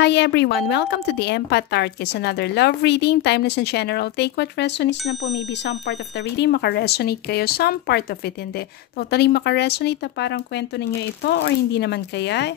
Hi everyone! Welcome to the Empath Tarot Case, another love reading, timeless and general. Take what resonates na po. Maybe some part of the reading makaresonate kayo, some part of it hindi. Totally makaresonate na parang kwento ninyo ito or hindi naman kaya.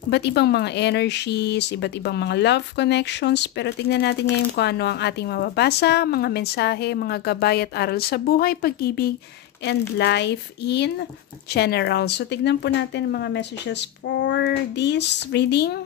Iba't ibang mga energies, iba't ibang mga love connections. Pero tignan natin ngayon kung ano ang ating mababasa, mga mensahe, mga gabay at aral sa buhay, pag-ibig, and life in general. So tignan po natin mga messages for this reading.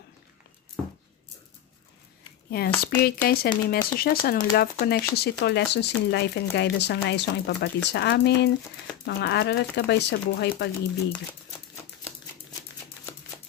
Yan, Spirit guys, send me messages. Anong love connections ito, lessons in life and guidance ang nais kong ipabatid sa amin. Mga aral at gabay sa buhay, pag-ibig.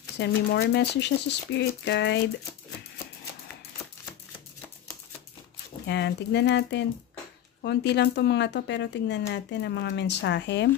Send me more messages, Spirit guide. Yan, tignan natin. Konti lang itong mga to, pero tignan natin ang mga mensahe.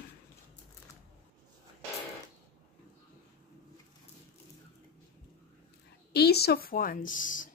Ace of Wands.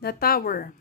The Tower.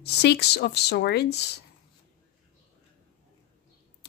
Six of Swords.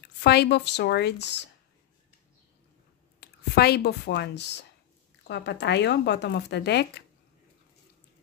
Five of Swords. Five of Wands. Kuha pa tayo, bottom of the deck.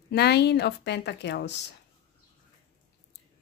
Nine of Pentacles.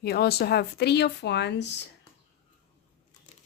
You also have Three of Wands.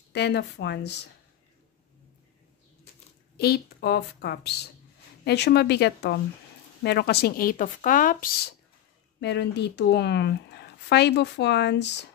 Ten of Wands. Eight of Cups. Medyo mabigat to. Meron kasing 8 of Cups. Meron ditong 5 of Wands.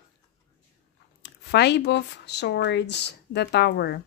5 of Swords. The Tower.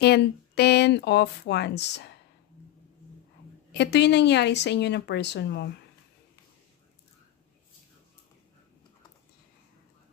And 10 of Wands. Ito yung nangyari sa inyo ng person mo.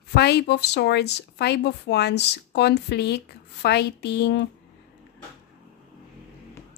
5 of Swords, 5 of Wands, conflict, fighting,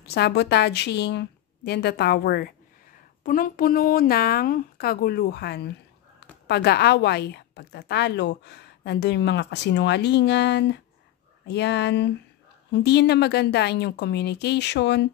sabotaging, then the Tower. Punong-puno ng kaguluhan, pag-aaway, pagtatalo, nandun yung mga kasinungalingan, ayan, hindi na maganda ang inyong communication,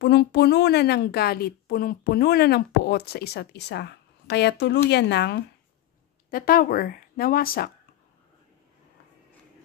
punong-puno na ng galit, punong-puno na ng puot sa isa't isa. Kaya tuluyan ng the Tower, nawasak.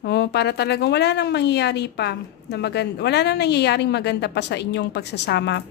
Para talagang wala nang mangyayari pa na maganda, wala nang nangyayaring maganda pa sa inyong pagsasama.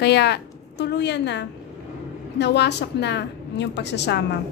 Kaya tuluyan na nawasak na inyong pagsasama.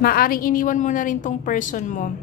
Maaring iniwan mo na rin tong person mo.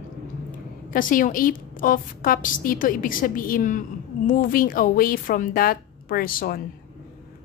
Kasi yung 8 of Cups dito, ibig sabihin moving away from that person.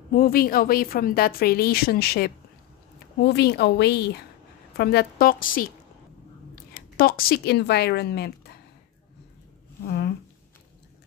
Moving away from that relationship. Moving away from that toxic environment.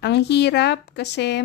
Ang hirap kasi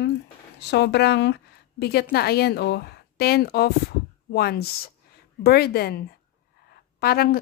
sobrang bigat na, ayan 10 of Wands. Burden. Parang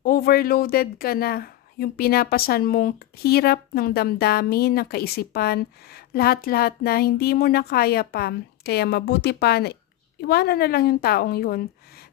overloaded ka na. Yung pinapasan mong hirap ng damdamin, ng kaisipan, lahat-lahat na hindi mo na kaya pa. Kaya mabuti pa na iwanan na lang yung taong yun.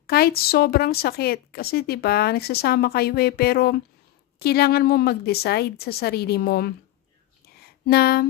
Kahit sobrang sakit. Kasi 'di ba, nagsasama kayo pero kailangan mo mag-decide sa sarili mo na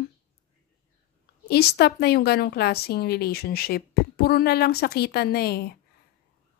i-stop na yung ganong klaseng relationship. Puro na lang sakitan na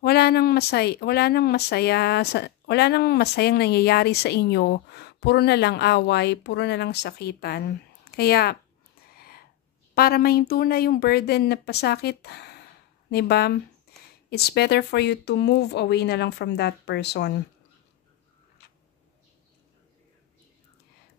Wala nang masayang nangyayari sa inyo. Puro na lang away, puro na lang sakitan. Kaya para mahinto na yung burden na pasakit, 'di ba? It's better for you to move away na lang from that person.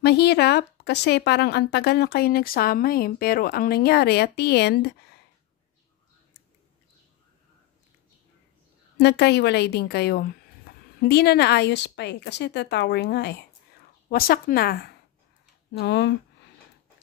Mahirap kasi parang ang tagal na kayo nagsama pero ang nangyari at the end, nagkahiwalay din kayo. Hindi na naayos pa kasi the Tower nga wasak na. No?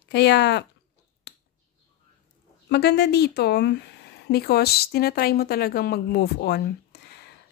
Kaya maganda dito because tinatry mo talagang mag-move on.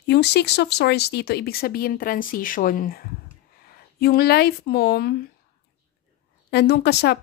Yung 6 of Swords dito, ibig sabihin transition. Yung life mo, nandun ka sa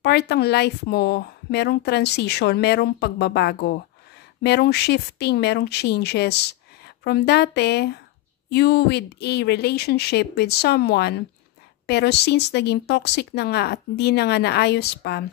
part ng life mo, merong transition, merong pagbabago, merong shifting, merong changes. From dati, you with a relationship with someone, pero since naging toxic na nga at hindi na nga naayos pa,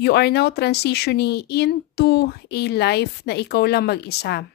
you are now transitioning into a life na ikaw lang mag-isa.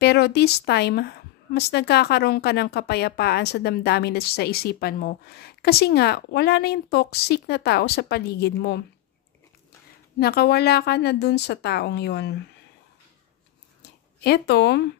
Pero this time, mas nagkakaroon ka ng kapayapaan sa damdamin at sa isipan mo. Kasi nga, wala na yung toxic na tao sa paligid mo. Nakawala ka na dun sa taong yun. Ito,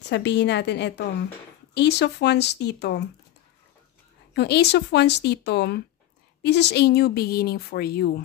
sabihin natin ito, Ace of Wands dito. Yung Ace of Wands dito, this is a new beginning for you.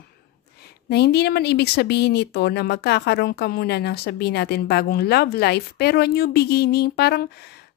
Na hindi naman ibig sabihin nito na magkakaroon ka muna ng sabihin natin bagong love life, pero a new beginning, parang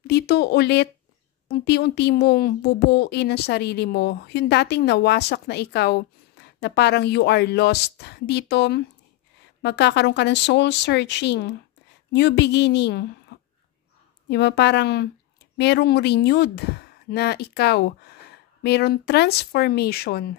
dito ulit, unti-unti mong bubuuin ang sarili mo. Yung dating nawasak na ikaw, na parang you are lost. Dito, magkakaroon ka ng soul searching, new beginning. Diba parang merong renewed na ikaw, merong transformation,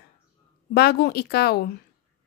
bagong ikaw.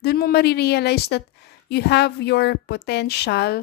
Doon mo marirealize that you have your potential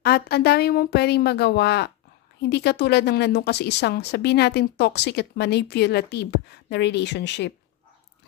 at ang dami mong pwedeng magawa. Hindi katulad ng nandun kasi isang, sabihin natin, toxic at manipulative na relationship.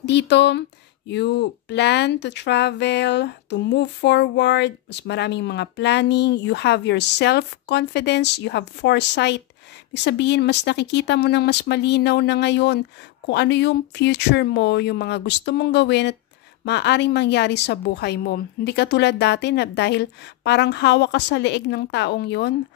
Dito, you plan to travel, to move forward, mas maraming mga planning, you have your self-confidence, you have foresight. Ibig sabihin, mas nakikita mo ng mas malinaw na ngayon kung ano yung future mo, yung mga gusto mong gawin at maaaring mangyari sa buhay mo. Hindi katulad dati na dahil parang hawak ka sa leeg ng taong yon,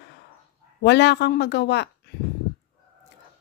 wala kang magawa.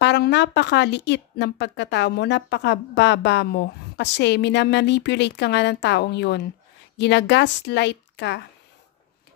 Parang napakaliit ng pagkatao mo, napakababa mo. Kasi minamanipulate ka nga ng taong yon. Ginagaslight ka.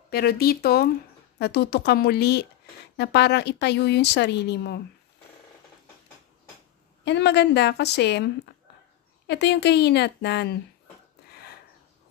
Pero dito, natuto ka muli na parang itayo yung sarili mo. Yan maganda kasi ito yung kahinatnan.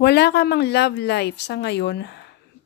Wala ka mang love life sa ngayon,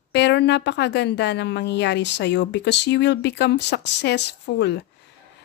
pero napakaganda ng mangyayari sa'yo because you will become successful.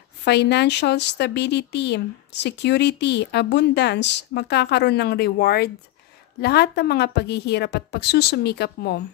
Financial stability, security, abundance, magkakaroon ng reward, lahat ng mga paghihirap at pagsusumikap mo.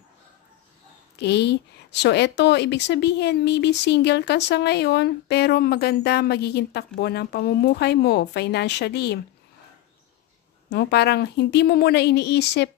Okay? So, ito, ibig sabihin, maybe single ka sa ngayon, pero maganda magiging takbo ng pamumuhay mo financially. No, parang hindi mo muna iniisip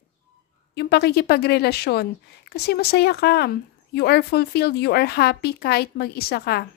yung pakikipagrelasyon kasi masaya ka. You are fulfilled, you are happy kahit mag-isa ka.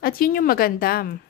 At yun yung maganda.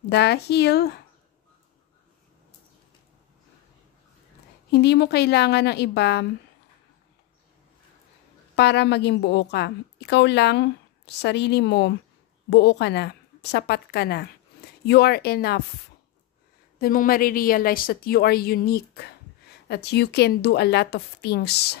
Dahil hindi mo kailangan ng iba para maging buo ka. Ikaw lang, sarili mo, buo ka na, sapat ka na. You are enough. Doon mong marirealize that you are unique, that you can do a lot of things.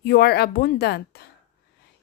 You are abundant.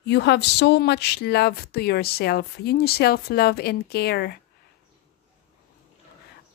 You have so much love to yourself. Yun yung self-love and care.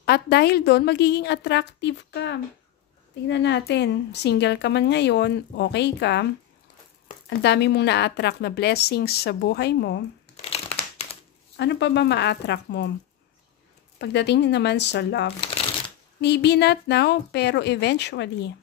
At dahil doon, magiging attractive ka. Tingnan natin, single ka man ngayon, okay ka, ang dami mong na-attract na blessings sa buhay mo. Ano pa ba ma-attract mo? Pagdating naman sa love, maybe not now, pero eventually.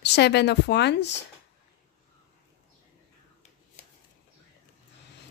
Seven of Wands.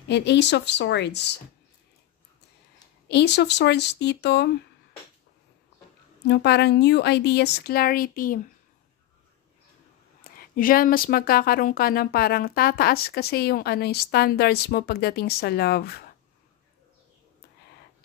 And Ace of Swords. Ace of Swords dito, no, parang new ideas, clarity. Diyan mas magkakaroon ka ng parang tataas kasi yung yung standards mo pagdating sa love.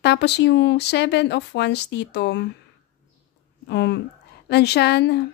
Tapos yung Seven of Wands dito, nandyan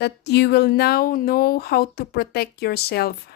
that you will now know how to protect yourself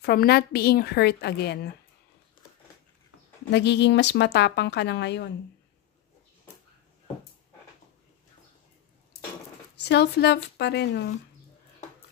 from not being hurt again. Nagiging mas matapang ka na ngayon. Self-love pa rin, no?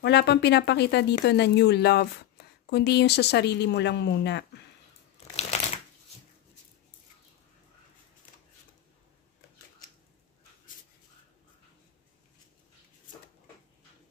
Wala pang pinapakita dito na new love, kundi yung sa sarili mo lang muna.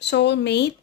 Soulmate.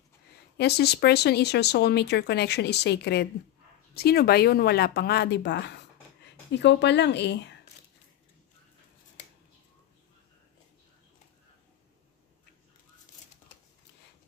Yes, this person is your soulmate. Your connection is sacred. Sino ba yun? Wala pa nga, di ba? Ikaw pa lang eh.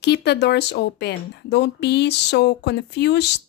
Keep the doors open. Don't be so confused.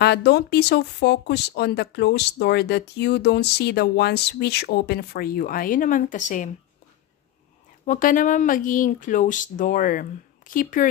Don't be so focused on the closed door that you don't see the ones which open for you. Yun naman kasi, Huwag ka naman maging closed door. Keep your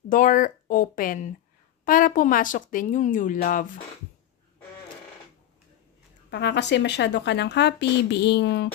door open para pumasok din yung new love. Baka kasi masyado ka ng happy, being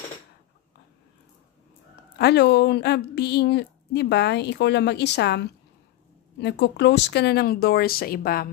alone, being, di ba, ikaw lang mag-isa, nagko-close ka na ng door sa iba.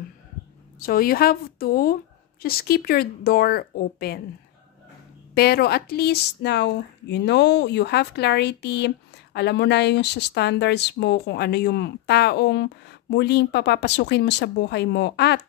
So, you have to just keep your door open. Pero at least now, you know, you have clarity. Alam mo na yung sa standards mo, kung ano yung taong muling papapasukin mo sa buhay mo. At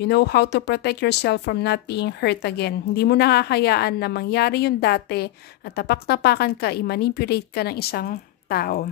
you know how to protect yourself from not being hurt again. Hindi mo nakahayaan na mangyari yung dati at tapak-tapakan ka, i-manipulate ka ng isang tao.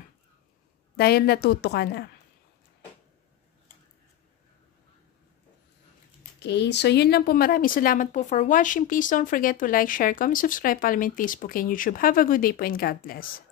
Dahil natuto ka na. Okay, so yun lang po. Maraming salamat po for watching. Please don't forget to like, share, comment, subscribe, follow me on Facebook and YouTube. Have a good day po and God bless.